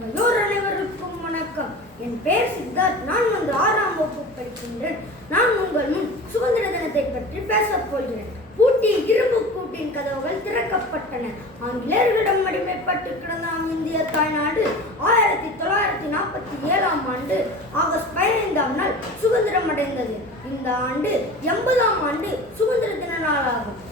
அவையோர் அனைவருக்கும் வணக்கம். என் பெயர் சித்தார்த். நான் வந்து 6ஆம் வகுப்பு படிக்கின்றேன். நான் உங்கள் முன் சுதந்திர தினத்தை பற்றி பேசப் போகிறேன். பூட்டிய இரும்பு கூட்டின் கதவுகள் திறக்கப்பட்டன. ஆங்கிலேயர்களிடம் அடிமைப்பட்டு கிடந்த நம் இந்திய தாய்நாடு 1947ஆம் ஆண்டு ஆகஸ்ட் 15ஆம் நாள் சுதந்திரம் அடைந்தது. இந்த ஆண்டு 80ஆம் ஆண்டு சுதந்திர தின நாளாகும்.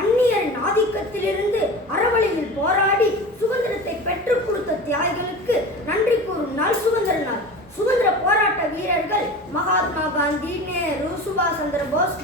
அந்நியரின் ஆதிக்கத்திலிருந்து அறவழியில் போராடி சுதந்திரத்தை பெற்றுக் கொடுத்த தியாகிகளுக்கு நன்றி கூறும் நாள் சுதந்திர நாள். சுதந்திர போராட்ட வீரர்கள் மகாத்மா காந்தி, நேரு, சுபாஷ் சந்திர போஸ்,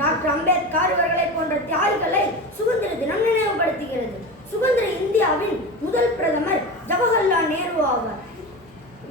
டாக்டர் அம்பேத்கர் இவர்களை போன்ற தியாகிகளை சுதந்திர தினம் நினைவுபடுத்துகிறது. சுதந்திர இந்தியாவின் முதல் பிரதமர் ஜவஹர்லால் நேரு ஆவார்.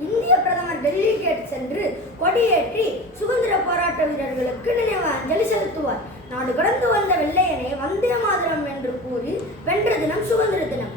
இந்திய பிரதமர் டெல்லி கேட் சென்று கொடியேற்றி சுதந்திர போராட்ட வீரர்களுக்கு நினைவு அஞ்சலி செலுத்துவார். நாடு கடந்து வந்த வெள்ளையனை வந்தே மாதரம் என்று கூறி வென்ற தினம் சுதந்திர தினம்.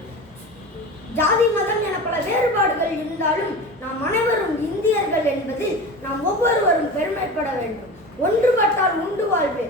ஜாதி மதம் என பல வேறுபாடுகள் இருந்தாலும் நாம் அனைவரும் இந்தியர்கள் என்பதில் நாம் ஒவ்வொருவரும் பெருமைப்பட வேண்டும். ஒன்றுபட்டால் உண்டு வாழ்வு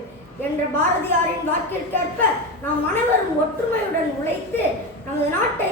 என்ற பாரதியாரின் வாக்கிற்கேற்ப நாம் அனைவரும் ஒற்றுமையுடன் உழைத்து நமது நாட்டை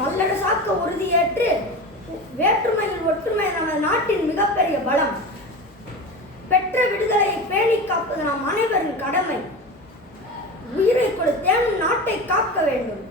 வல்லரசாக்க உறுதியேற்று வேற்றுமையில் ஒற்றுமை நமது நாட்டின் மிகப்பெரிய பலம். பெற்ற விடுதலையை பேணி காப்பது நாம் அனைவரின் கடமை. உயிரை கொடுத்தேனும் நாட்டை காக்க வேண்டும்.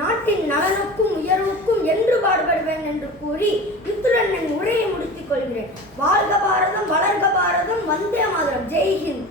நாட்டின் நலனுக்கும் உயர்வுக்கும் என்று பாடுபடுவேன் என்று கூறி இத்துடன் என் உரையை முடித்துக் கொள்கிறேன். வாழ்க பாரதம், வளர்க பாரதம், வந்தே மாதரம். ஜெய் ஹிந்த்.